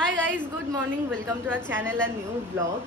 High guys, good morning, welcome to our channel আর new blog.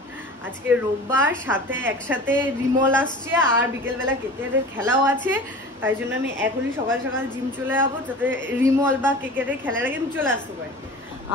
আজকে রোববার, সাথে একসাথে রিমল আসছে আর বিকেলবেলা ক্রিকেটের খেলাও আছে। তাই জন্য আমি এখনই সকাল সকাল জিম চলে যাবো, যাতে রিমল বা ক্রিকেটের খেলার আগে আমি চলে আসতে পারি।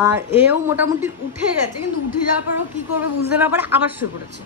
আর এও মোটামুটি উঠে গেছে, কিন্তু উঠে যাওয়ার পরও কি করবে বুঝতে না পারে, আবার শুয়ে পড়েছে।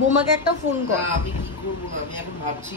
বৌমাকে একটা ফোন কর। আমি কি করবো না, আমি এখন ভাবছি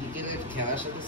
বিকেলের খেলার সাথে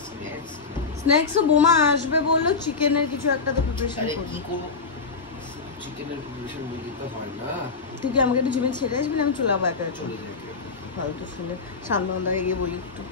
স্ন্যাক্সও বোমা আসবে বললো, চিকেনের কিছু একটা তো প্রিপারেশন করব। কি করব, চিকেনের প্রিপারেশন নিতে তো হয় না। তুই কি আমাকে একটু জিমে ছেড়ে আসবি, আমি চলে যাবো একা? চলে যাই ফালতু শুনে শান্তনুদাকে গিয়ে বলি একটু।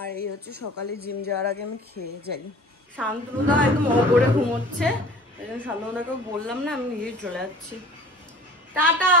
আর এই হচ্ছে সকালে জিম যাওয়ার আগে আমি খেয়ে যাই। শান্তনুদা একদম অগরে ঘুমোচ্ছে, এই জন্য শান্তনুদাকেও বললাম না, আমি নিজেই চলে যাচ্ছি। টাটা।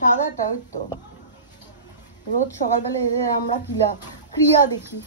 সাদাটা ওই তো রোজ সকালবেলা এদের আমরা ক্রিয়া দেখি।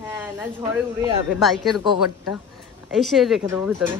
হ্যাঁ না, ঝড়ে উড়ে যাবে বাইকের কভারটা, এসে রেখে দেবো ভিতরে।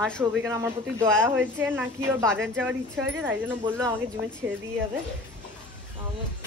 আর সৌভিকের আমার প্রতি দয়া হয়েছে নাকি ওর বাজার যাওয়ার ইচ্ছা হয়েছে, তাই জন্য বললো আমাকে জিমে ছেড়ে দিয়ে যাবে।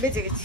বেঁচে গেছি।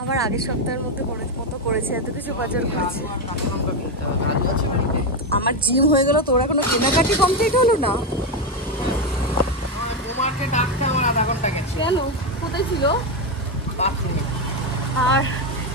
আবার আগের সপ্তাহের মতো করেছে, এত কিছু বাজার করেছে। আমার জিম হয়ে গেল, তোর এখনো কেনাকাটি কমপ্লিট হলো না? কেন, কোথায় ছিল? আর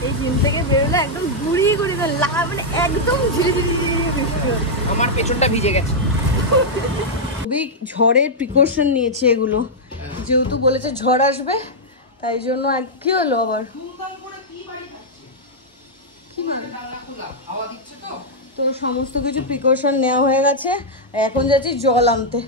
এই জিম থেকে বেরোলে একদম গুড়ি গুড়ি মানে একদম ঝিরিঝিরি বৃষ্টি হচ্ছে। আমার পেছনটা ভিজে গেছে। খুবই ঝড়ের প্রিকশন নিয়েছে এগুলো, যেহেতু বলেছে ঝড় আসবে, তাই জন্য। কি হলো আবার? তো সমস্ত কিছু প্রিকশন নেওয়া হয়ে গেছে। এখন যাচ্ছি জল আনতে,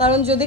কারণ যদি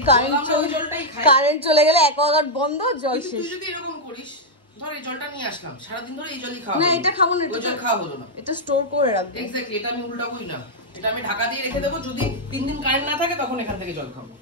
কারেন্ট চলে গেলে অ্যাকোয়াগার্ড বন্ধ, জল শেষ। তুই যদি এরকম করিস, ধর এই জলটা নিয়ে আসলাম, সারাদিন ধরে এই জলই খাওয়া। না, এটা খাবো না, ওই জল খাওয়া হলো না। এটা স্টোর করে রাখবো। এক্স্যাক্টলি, এটা আমি উল্টাবোই না, এটা আমি ঢাকা দিয়ে রেখে দেবো। যদি 3 দিন কারেন্ট না থাকে তখন এখান থেকে জল খাবো।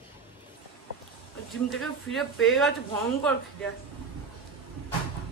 জিম থেকে ফিরে পেয়ে গেছে ভয়ঙ্কর খিদে।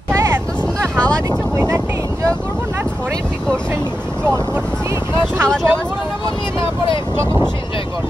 তাই এত সুন্দর হাওয়া দিচ্ছে, ওয়েদারটা এনজয় করবো না, ঝড়ের প্রিকশন নিচ্ছি, জল করছি, খাওয়া দাওয়া নিয়ে তারপরে যত খুশি এনজয় কর।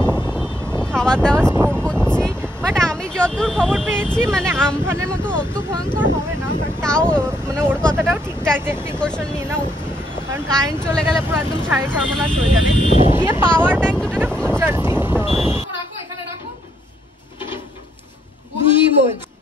খাওয়া দাওয়া স্টোর করছি। বাট আমি যতদূর খবর পেয়েছি, মানে আমফানের মতো অত ভয়ঙ্কর হবে না, বাট তাও মানে ওর কথাটাও ঠিকঠাক যে প্রিকশন নিয়ে না উচিত, কারণ কারেন্ট চলে গেলে পুরো একদম সাড়ে ছাড়মালাস হয়ে যাবে। গিয়ে পাওয়ার ব্যাংক দুটোকে ফুল চার্জ দিয়ে দিতে হবে।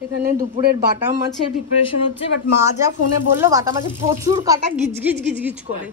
এখানে দুপুরের বাটা মাছের প্রিপারেশন হচ্ছে, বাট মা যা ফোনে বললো বাটা মাছে প্রচুর কাটা, গিজগিজ গিজগিজ করে।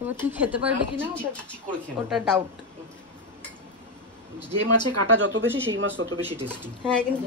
এবার তুই খেতে পারবি কিনা ওটা ডাউট। যে মাছে কাটা যত বেশি, সেই মাছ তত বেশি টেস্টি। হ্যাঁ, কিন্তু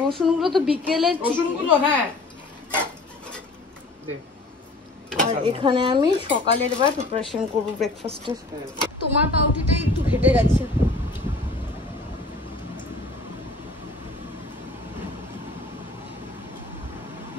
রসুনগুলো তো বিকেলে, রসুনগুলো হ্যাঁ। আর এখানে আমি সকালের বার প্রিপারেশন করবো ব্রেকফাস্টের। তোমার পাউটিটাই একটু ঘেটে গেছে।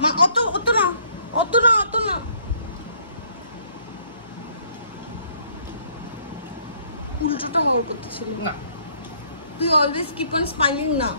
মা অত না উল্টোটা ওর করতেছিল না। তুই অলওয়েজ কিপ অন স্মাইলিং না।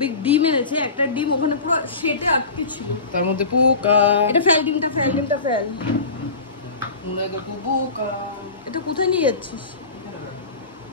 বিগ ডিম এনেছে, একটা ডিম ওখানে পুরো সেটে আটকে ছিল, তার মধ্যে পোকা। এটা ফেল, ডিমটা ফেল। এটা কোথায় নিয়ে যাচ্ছিস?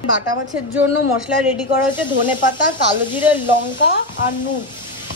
বাটা মাছের জন্য মশলা রেডি করা হচ্ছে, ধনেপাতা, কালো জিরে, লঙ্কা আর নুন।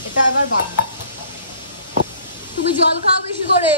এটা এবার বাটা। তুমি জল খাও বেশি করে।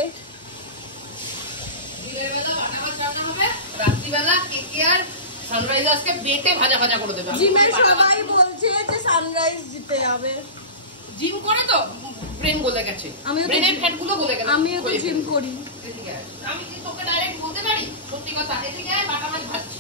দিনের বেলা বাটা মাছ রান্না হবে, রাত্রিবেলা কেকেআর সানরাইজার্সকে বেটে ভাজা ভাজা করে দেবে। জিমের সবাই বলছে যে সানরাইজ জিতে যাবে। জিম করে তো ব্রেন গলে গেছে, ব্রেনের ফ্যাট গুলো গলে গেছে। আমিও তো জিম করি। আমি কি তোকে ডাইরেক্ট বলতে পারি সত্যি কথা? এদিকে আয়, বাটা মাছ ভাজছি।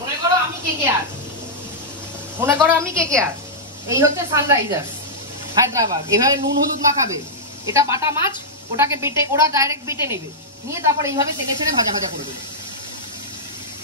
মনে করো আমি কেকেআর, এই হচ্ছে সানরাইজার্স হায়দ্রাবাদ। এভাবে নুন হলুদ মাখাবে, এটা বাটা মাছ, ওটাকে বেটে, ওরা ডাইরেক্ট বেটে নেবে, নিয়ে তারপরে এইভাবে তেলে ছেড়ে ভাজা ভাজা করে দেবে।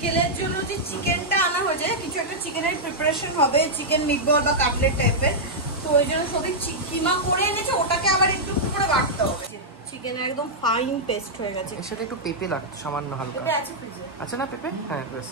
কেলের জন্য যে চিকেনটা আনা হয়েছে, কিছু একটা চিকেনের প্রিপারেশন হবে, চিকেন মিটবল বা কাটলেট টাইপের, তো ওই জন্য সবই কিমা করে এনেছে, ওটাকে আবার একটু করে বাটতে হবে। চিকেনের একদম ফাইন পেস্ট হয়ে গেছে। এর সাথে একটু পেঁপে লাগছে সামান্য হালকা। পেঁপে আছে ফ্রিজে? আচ্ছা না পেঁপে? হ্যাঁ বেশ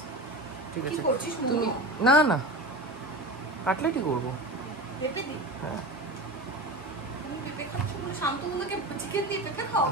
ঠিক আছে। কি করছিস তুমি? না কাটলেটই করবো। পেঁপে দি? হ্যাঁ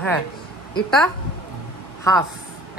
হ্যাঁ এটা হাফ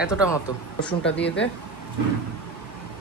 এতটা মতো রসুনটা দিয়ে দে।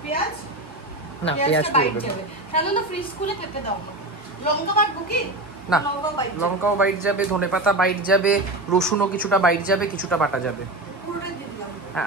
পেঁয়াজ না পেঁয়াজ দিয়ে দে শান্তনু ফ্রিজ খুলে পেঁপে দাও না। লঙ্কা বাটবো কি? না লঙ্কাও বাইট যাবে, ধনেপাতা বাইট যাবে, রসুনও কিছুটা বাইট যাবে, কিছুটা বাটা যাবে।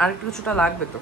আর একটু কিছুটা লাগবে তো।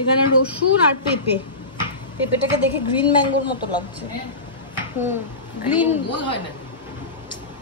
এখানে রসুন আর পেঁপে, পেঁপেটাকে দেখে গ্রিন ম্যাঙ্গোর মতো লাগছে। গ্রিন গোল হয় না,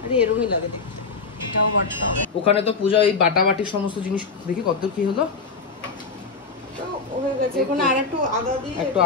আরে এরকমই লাগে দেখতে। এটাও বাটতে হবে। ওখানে তো পূজা ওই বাটাবাটির সমস্ত জিনিস দেখি কত কি হলো। তো হয়ে গেছে। ওখানে আর একটু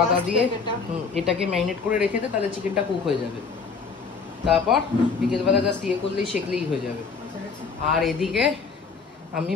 আদা দিয়ে এটাকে ম্যারিনেট করে রেখে দে, তাহলে চিকেনটা কুক হয়ে যাবে। তারপর বিকেলবেলা জাস্ট ইয়ে করলেই শেখলেই হয়ে যাবে। আর এদিকে আমি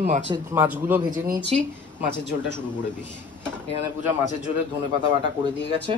মাছগুলো ভেজে নিয়েছি, মাছের ঝোলটা শুরু করে দিই। এখানে পূজা মাছের ঝোলের ধনেপাতা বাটা করে দিয়ে গেছে।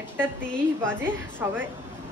1:23 বাজে, সবাই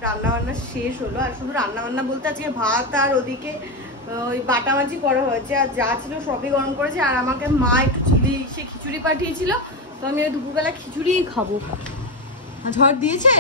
রান্না বান্না শেষ হলো। আর শুধু রান্না বান্না বলতে আজকে ভাত আর ওদিকে ওই বাটামাছি করা হয়েছে, আর যা ছিল সবই গরম করেছে। আর আমাকে মা একটু খিচুড়ি পাঠিয়েছিল, তো আমি দুপুরবেলা খিচুড়িই খাবো। ঝড় দিয়েছে?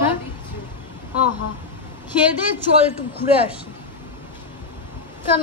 হ্যাঁ আহা, খেয়ে দে চল একটু ঘুরে আসি। কেন?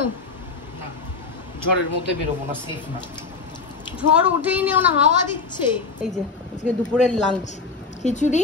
ঝড়ের মধ্যে বেরোবো না, সেফ না। ঝড় ওঠেই নেও না, হাওয়া দিচ্ছে। এই যে আজকে দুপুরের লাঞ্চ খিচুড়ি,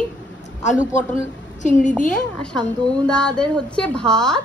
আলু পটল চিংড়ি দিয়ে, আর শান্তনুদাদের হচ্ছে ভাত,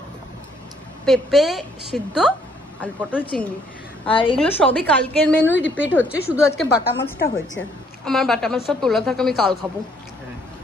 পেঁপে সিদ্ধ, আলু পটল চিংড়ি। আর এগুলো সবই কালকের মেনুই রিপিট হচ্ছে, শুধু আজকে বাটা মাছটা হয়েছে। আমার বাটা মাছটা তোলা থাকে, আমি কাল খাবো।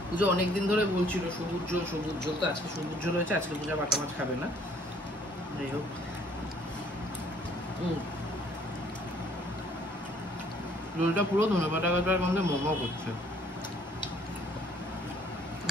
পূজা অনেকদিন ধরে বলছিল সবুজ ঝোল, তো আজকে সবুজ ঝোল হয়েছে। আজকে পূজা বাটা মাছ খাবে না, যাই হোক। ঝোলটা পুরো ধনেপাতা কাটার গন্ধে মোমো করছে।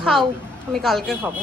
খাও, আমি কালকে খাবো।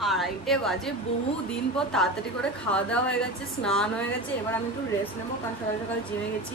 2:30 বাজে, বহু দিন পর তাড়াতাড়ি করে খাওয়া দাওয়া হয়ে গেছে, স্নান হয়ে গেছে। এবার আমি একটু রেস্ট নেবো, কারণ সকাল সকাল জিমে গেছি।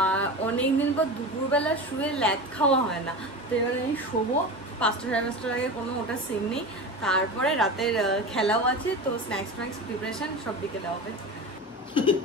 আর অনেকদিন পর দুপুরবেলা শুয়ে ল্যাদ খাওয়া হয় না, তো এবার আমি শোবো। 5টা সাড়ে 5টার আগে কোনো ওটা সিন নেই। তারপরে রাতের খেলাও আছে, তো স্ন্যাক্স প্রিপারেশন সব বিকেলে হবে।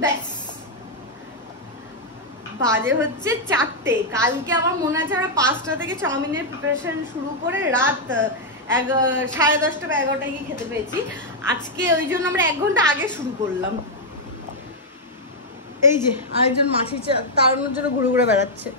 ব্যাস বাজে হচ্ছে 4টে। কালকে আমার মনে আছে আমরা 5টা থেকে চাউমিনের প্রিপারেশন শুরু করে রাত 10:30 বা 11টায় গিয়ে খেতে পেয়েছি। আজকে ওই জন্য আমরা 1 ঘন্টা আগে শুরু করলাম। এই যে আরেকজন মাছি তাড়ানোর জন্য ঘুরে ঘুরে বেড়াচ্ছে।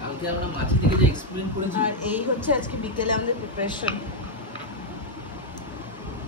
কালকে আমরা মাছি থেকে যে এক্সপ্লেইন করেছি, আর এই হচ্ছে আজকে বিকেলে আমাদের প্রিপারেশন।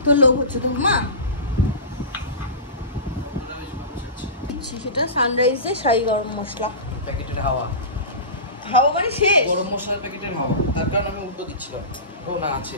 তো লোক হচ্ছে তো মা, সেটা সানরাইজে শাহী গরম মশলা প্যাকেটের হাওয়া মানে শেষ। গরম মশলার প্যাকেটের হাওয়া, তার কারণ আমি উল্টো দিচ্ছিলাম। ও না, আছে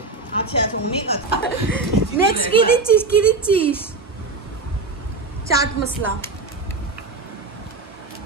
অনেক আছে। নেক্সট কি দিচ্ছিস? চাট মশলা।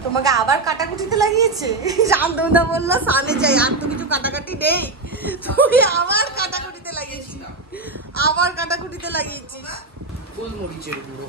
তোমাকে আবার কাটাকুটিতে লাগিয়েছে। শান্তনুদা বললো সানে যাই, আর তো কিছু কাটাকাটি নেই, তুই আবার কাটাকুটিতে লাগিয়েছিস। গোলমরিচের গুঁড়ো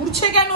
উড়ছে কেন?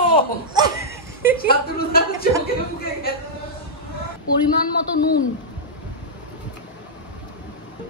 পরিমাণ মতো নুন।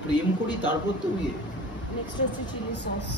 প্রেম করি তারপর তো বিয়ে। নেক্সট হচ্ছে চিলি সস।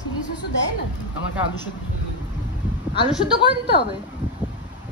চিলি সসও দেয় না? আমাকে আলু সেদ্ধ করে দিতে হবে।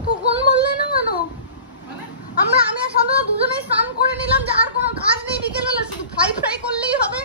তখন বললে না কেন? আমি আর শান্তনু দুজনেই স্নান করে নিলাম, যে আর কোনো কাজ নেই বিকেলবেলা, শুধু ফ্রাই করলেই হবে।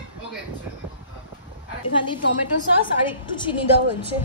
এখানে টমেটো সস আর একটু চিনি দেওয়া হয়েছে,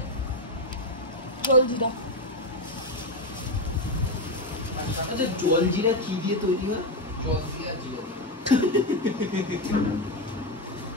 জলজিরা। আচ্ছা, জলজিরা কি দিয়ে তৈরি হয়?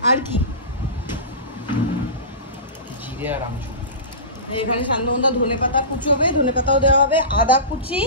আর কি? জিরে আর আমচুর। এখানে শান্তনুদা ধনেপাতা কুচোবে, ধনেপাতাও দেওয়া হবে, আদা কুচি,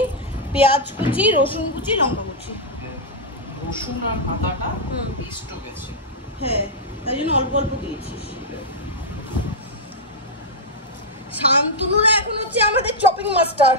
পেঁয়াজ কুচি, রসুন কুচি, লঙ্কা কুচি। রসুন আর আদাটা পেস্ট হয়ে গেছে। হ্যাঁ, তাই জন্য অল্প অল্প দিয়েছিস। শান্তনু এখন হচ্ছে আমাদের চপিং মাস্টার।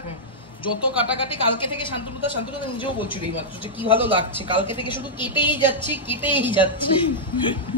যত কাটাকাটি কালকে থেকে শান্তনুদা নিজেও বলছিল এই মাত্র যে কি ভালো লাগছে, কালকে থেকে শুধু কেটেই যাচ্ছি।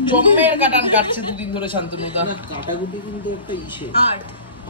জম্মের কাটান কাটছে 2 দিন ধরে শান্তনুদা। কাটাকুটি কিন্তু একটা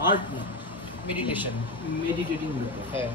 আর্ট না, মেডিটেটিং ব্যাপার। হ্যাঁ,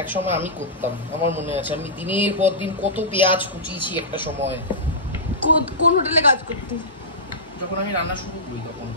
এক সময় আমি করতাম, আমার মনে আছে আমি দিনের পর দিন কত পেঁয়াজ কুচিয়েছি একটা সময়। কোন হোটেলে কাজ করতি? যখন আমি রান্না শুরু করি তখন।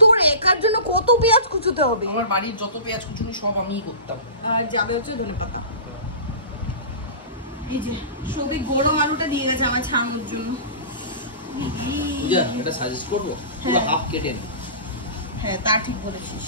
তোর একার জন্য কত পেঁয়াজ কুচোতে হবে? আমার বাড়ির যত পেঁয়াজ কুচুনি সব আমিই করতাম। আর যাবে হচ্ছে ধনেপাতা। এই যে সবই গরম আলুটা দিয়ে গেছে আমার ছাড়ানোর জন্য। পূজা এটা সাজেস্ট করবো, পুরো হাফ কেটে নে। হ্যাঁ তা ঠিক বলেছিস।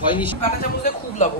হয়নি কাঁটা চামচ দিয়ে খুব লাবো,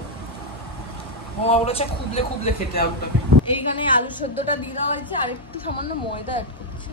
মামা বলেছে খুবলে খুবলে খেতে আলুটাকে। এইখানে আলু সেদ্ধটা দিয়ে দেওয়া হয়েছে, আর একটু সামান্য ময়দা অ্যাড করছে।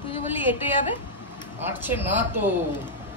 তুই যে বললি এটে যাবে, আটছে না তো,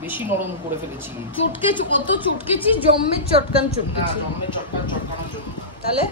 বেশি নরম করে ফেলেছি। চটকে কত চটকেছি, জম্মের চটকান না চটকেছি। নরমে চটকানোর জন্য। তাহলে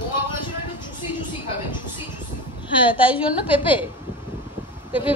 মামা বলেছিল একটু জুসি জুসি খাবে, জুসি জুসি। হ্যাঁ তাই জন্য পেঁপে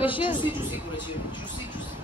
বেশি জুসি জুসি করেছি, জুসি জুসি।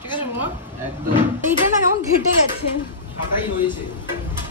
ঠিক আছে মামা? একদম এইটা না কেমন ঘেটে গেছে। ফাটাই হয়েছে।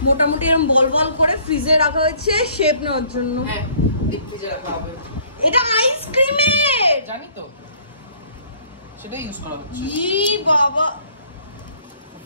মোটামুটি এরকম বল বল করে ফ্রিজে রাখা হয়েছে শেপ নেওয়ার জন্য। হ্যাঁ ডিপ ফ্রিজে রাখা হবে। এটা আইসক্রিমের, জানি তো, সেটাই ইউজ করা হচ্ছে। ই বাবা,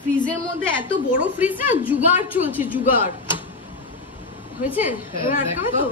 ফ্রিজের মধ্যে এত বড় ফ্রিজ না, জুগাড় চলছে জুগাড়। হয়েছে এবার আটকাবে তো?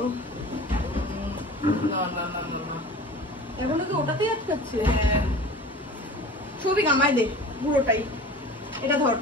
না না না না না, এখনো কি ওটাতেই আটকাচ্ছে? ছবি আমায় দে পুরোটাই। এটা ধর,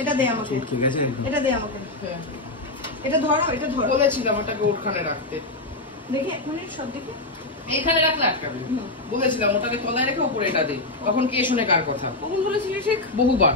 এটা দে আমাকে, ঠিক আছে এটা দে আমাকে, হ্যাঁ এটা ধর, এটা ধর। বলেছিলাম ওটাকে ওখানে রাখতে। দেখি এক মিনিট সব দেখি। এইখানে রাখলে আটকাবে। বলেছিলাম ওটাকে তলায় রেখে উপরে এটা দে। তখন কে শুনে কার কথা? কখন বলেছিলি ঠিক? বহুবার,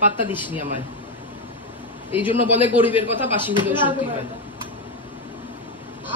পাত্তা দিসনি আমায়। এই জন্য বলে গরিবের কথা বাসি হলেও সত্যি হয়।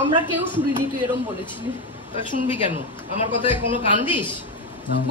আমরা কেউ শুনিনি, তুই এরকম বলেছিলি। তা শুনবি কেন? আমার কথায় কোনো কান দিস?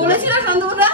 বলেছিল সন্ধ্যা,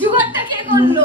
জুগাড়টা কে করলো?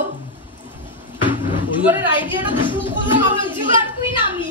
জুগারের আইডিয়াটা তো শুরু করলাম আমরা। জুগাড় তুই না আমি।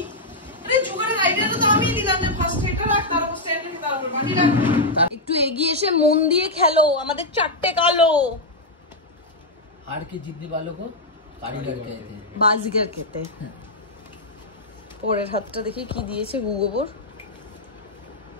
আরে জুগারের আইডিয়াটা তো আমিই দিলাম যে ফার্স্ট এটা রাখ, তার উপর স্ট্যান্ড রেখে তার উপর বাকি রাখ। একটু এগিয়ে এসে মন দিয়ে খেলো, আমাদের চারটে কালো। हार के जितने वालों को कारीगर कहते हैं। বাজিগার খেতে। পরের হাতটা দেখি কি দিয়েছে গুগোবর।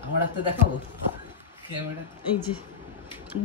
আমার হাতে দেখাবো ক্যামেরা। এই যে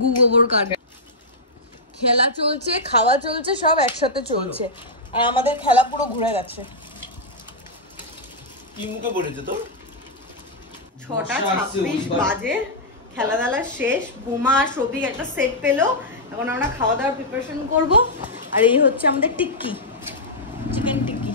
গুগোবর কার্ড। খেলা চলছে, খাওয়া চলছে, সব একসাথে চলছে। আর আমাদের খেলা পুরো ঘুরে গেছে। কি মুখে পড়েছে তোর? 6:26 বাজে, খেলাধুলা শেষ। বোমা আর সবিক একটা সেট পেলো। এখন আমরা খাওয়া দাওয়ার প্রিপারেশন করব। আর এই হচ্ছে আমাদের টিক্কি, চিকেন টিক্কি।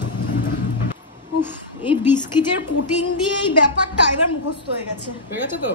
উফ, এই বিস্কিটের কোটিং দিয়ে এই ব্যাপারটা এবার মুখস্থ হয়ে গেছে। ঠিক আছে তো?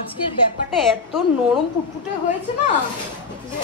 আজকের ব্যাপারটা এত নরম ফুটফুটে হয়েছে না যে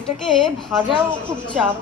এটাকে ভাজাও খুব চাপ।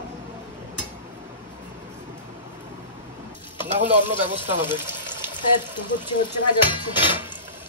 না হলে অন্য ব্যবস্থা হবে।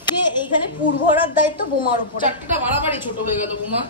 কে এইখানে পুর ভরার দায়িত্ব বোমার উপর। চারটেটা বাড়াবাড়ি ছোট হয়ে গেল বোমা।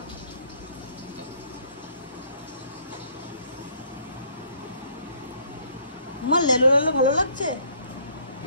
আমার লেলো লেলো ভালো লাগছে।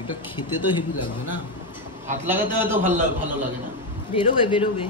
এটা খেতে তো হেভি লাগবে না? হাত লাগাতে হয়তো ভালো লাগে না। বেরোবে বেরোবে।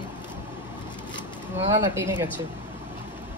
না না টেনে গেছে,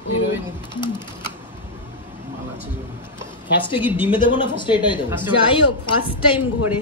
বেরোয়নি। মাল আছে যে। ফার্স্টে কি ডিমে দেবো না ফার্স্টে এটাই দেবো? যাই হোক ফার্স্ট টাইম ঘোরে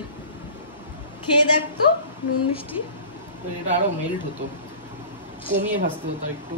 খেয়ে দেখ তো নুন মিষ্টি। এটা আরো মেল্ট হতো, কমিয়ে ভাজতে হতো একটু।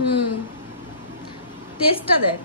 টেস্টটা দেখ।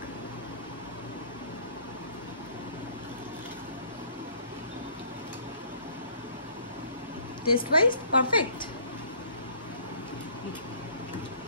Taste wise perfect.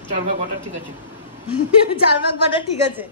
4 ভাগ বাটার ঠিক আছে। 4 ভাগ বাটার ঠিক আছে।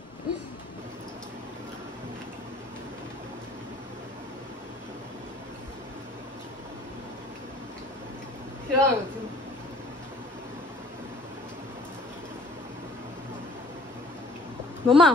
বোমা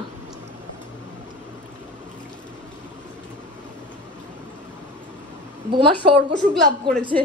বোমা স্বর্গসুখ লাভ করেছে।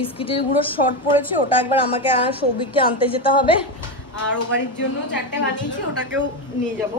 বিস্কিটের গুঁড়ো শর্ট পড়েছে, ওটা একবার আমাকে আর সৌভিককে আনতে যেতে হবে। আর ও বাড়ির জন্য 4টে বানিয়েছি, ওটাকেও নিয়ে যাব।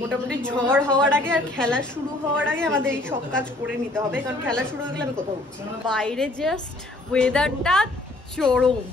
মোটামুটি ঝড় হওয়ার আগে আর খেলা শুরু হওয়ার আগে আমাদের এই সব কাজ করে নিতে হবে, কারণ খেলা শুরু হয়ে গেলে আমি কোথাও উঠছি না। বাইরে জাস্ট ওয়েদারটা চরম,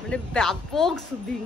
মানে ব্যাপক সুদিং।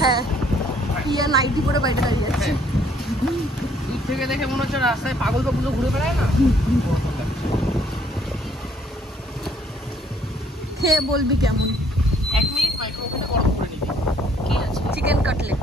হ্যাঁ ইয়া নাইটি পরে বাইরে দাঁড়িয়ে আছে। দূর থেকে দেখে মনে হচ্ছে রাস্তায় পাগল পাগল ঘুরে বেড়ায় না। খেয়ে বলবি কেমন। 1 মিনিট মাইক্রোওভেনে গরম করে নিবি। কি আছে? Chicken cutlet.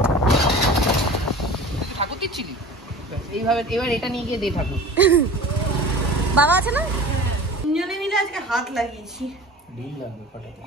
ঠাকুর দিচ্ছিলি এইভাবে, এবার এটা নিয়ে গিয়ে দে ঠাকুর। বাবা আছে না? তিনজনে মিলে আজকে হাত লাগিয়েছি। ডিম লাগবে ফাটাতে।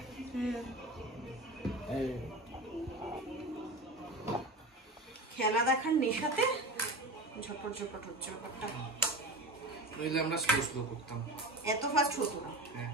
খেলা দেখার নেশাতে ঝপট ঝপট হচ্ছে ব্যাপারটা। নইলে আমরা স্লো স্লো করতাম। এত ফাস্ট হতো না। হ্যাঁ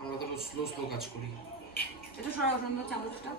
আমরা তো স্লো স্লো কাজ করি। এটা সরাও সুন্দর চামচটা।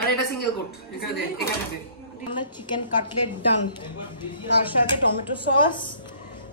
আর এটা সিঙ্গেল কোট, এখানে দে, এখানে দে। আমাদের চিকেন কাটলেট ডান, তার সাথে টমেটো সস,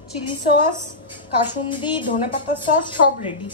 চিলি সস, কাসুন্দি, ধনেপাতা সস সব রেডি।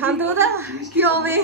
শান্ত কথা কি হবে?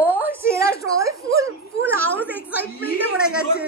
ও সেরা, সবাই ফুল ফুল হাউস এক্সাইটমেন্টে পড়ে গেছে।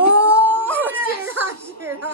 ও সেরা সেরা,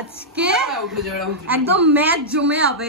আজকে একদম ম্যাচ জমে যাবে।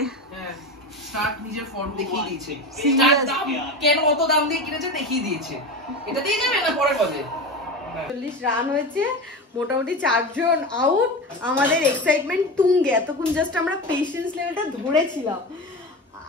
স্টার্ট নিজের ফর্ম দেখিয়ে দিয়েছে, স্টার্ট দাম কেন অত দাম দিয়ে কিনেছে দেখিয়ে দিয়েছে। এটা দিয়ে যাবে না পরের বাজে। 40 রান হয়েছে, মোটামুটি 4 জন আউট। আমাদের এক্সাইটমেন্ট তুঙ্গে। এতক্ষণ জাস্ট আমরা পেশেন্স লেভেলটা ধরেছিলাম,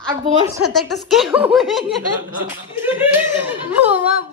আর বোমার সাথে একটা স্ক্যাম হয়ে গেছে।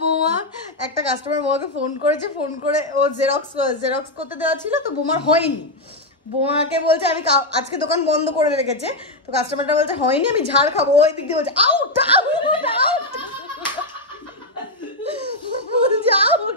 বোমা একটা কাস্টমার বোমাকে ফোন করেছে, ফোন করে ও জেরক্স করতে দেওয়া ছিল, তো বোমার হয়নি। বোমাকে বলছে আমি আজকে দোকান বন্ধ করে রেখেছে, তো কাস্টমারটা বলছে হয়নি, আমি ঝাড় খাবো। ওই দিক দিয়ে বলছে আউট আউট আউট, বলছে আউট।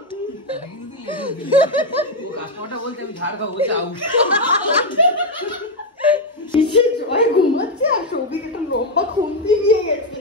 কাস্টমারটা বলছে আমি ঝাড় খাবো, বলছে আউট। জয় ঘুমাচ্ছে আর সৌভিক একটা লম্বা খুন্তি নিয়ে গেছে।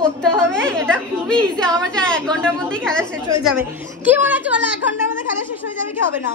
করতে হবে, এটা খুবই ইজি। আমার যা 1 ঘন্টার মধ্যেই খেলা শেষ হয়ে যাবে। কি মনে হচ্ছে বলে 1 ঘন্টার মধ্যে খেলা শেষ হয়ে যাবে? কি হবে না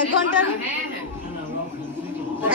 1 ঘন্টার?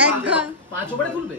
1 ঘন্টা 5 ওভারে খুলবে?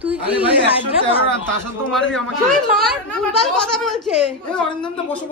তুই কি হায়দ্রাবাদ তাসন তো মারবি আমাকে। তুই মার, ভুলভাল কথা বলছে। এই অরিন্দম তো বসো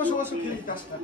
খেলি কাজটা।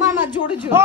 মার জোরে জোরে।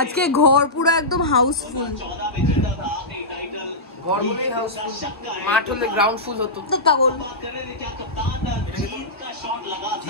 আজকে ঘর পুরো একদম হাউসফুল। ঘর হলেই হাউসফুল, মাঠ হলে গ্রাউন্ড ফুল হতো। তো পাগল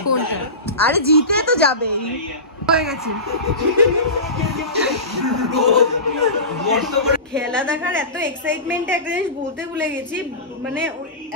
কোনটা? আরে জিতে তো যাবে, হয়ে গেছে। খেলা দেখার এত এক্সাইটমেন্ট, একটা জিনিস বলতে ভুলে গেছি, মানে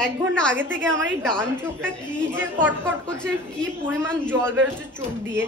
1 ঘন্টা আগে থেকে আমার এই ডান চোখটা কি যে কটকট করছে, কি পরিমাণ জল বেরোচ্ছে চোখ দিয়ে,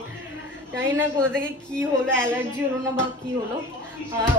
জানি না কোথা থেকে কি হলো, অ্যালার্জি হলো না বা কি হলো।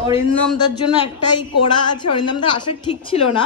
অরিন্দমদার জন্য একটাই করা আছে, অরিন্দমদার আসার ঠিক ছিল না,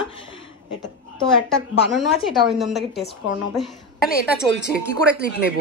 এটা তো একটা বানানো আছে, এটা অরিন্দমদাকে টেস্ট করানো হবে। মানে এটা চলছে, কি করে ক্লিপ নেব?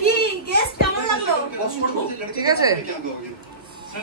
কি গেস্ট কেমন লাগলো? ঠিক আছে,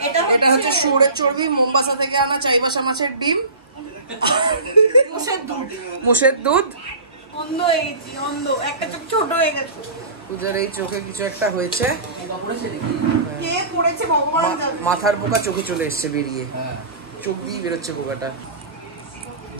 এটা হচ্ছে শুয়োরের চর্বি, মোম্বাসা থেকে আনা চাইবাসা মাছের ডিম, মোষের দুধ। অন্ধ হয়ে গেছি, অন্ধ, একটা চোখ ছোট হয়ে গেছে। পূজার এই চোখে কিছু একটা হয়েছে, কে করেছে ভগবান জানে। মাথার পোকা চোখে চলে এসছে বেরিয়ে, চোখ দিয়ে বেরোচ্ছে পোকাটা।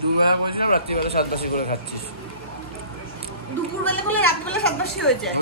দুবেলা বলছিলাম রাত্রিবেলা 7 করে খাচ্ছিস, দুপুরবেলা বলে রাত্রিবেলা 7 হয়ে যায়।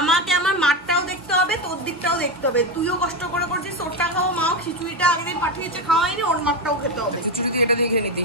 আমাকে আমার মাঠটাও দেখতে হবে, তোর দিকটাও দেখতে হবে। তুইও কষ্ট করে করছিস, তোরটা খাও, মাও খিচুড়িটা আগের দিন পাঠিয়েছে খাওয়াইনি, ওর মাঠটাও খেতে হবে। খিচুড়ি দিয়ে এটা দিয়ে খেয়ে নিতি।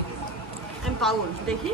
আমি পাগল, দেখি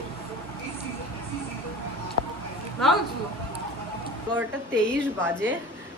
11:23 বাজে।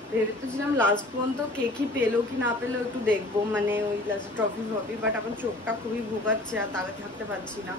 ভেবে তো ছিলাম লাস্ট পর্যন্ত কে কি পেলো কি না পেলো একটু দেখবো, মানে ওই লাস্ট ট্রফি, বাট এখন চোখটা খুবই ভোগাচ্ছে আর তাহলে থাকতে পারছি না।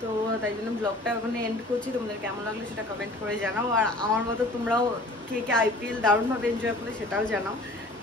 তো তাই জন্য ব্লগটা ওখানে এন্ড করছি। তোমাদের কেমন লাগলো সেটা কমেন্ট করে জানাও, আর আমার মতো তোমরাও কে কে IPL দারুণভাবে এনজয় করলে সেটাও জানাও।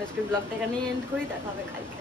আজকে ব্লগটা এখানেই এন্ড করি, দেখা হবে কালকে।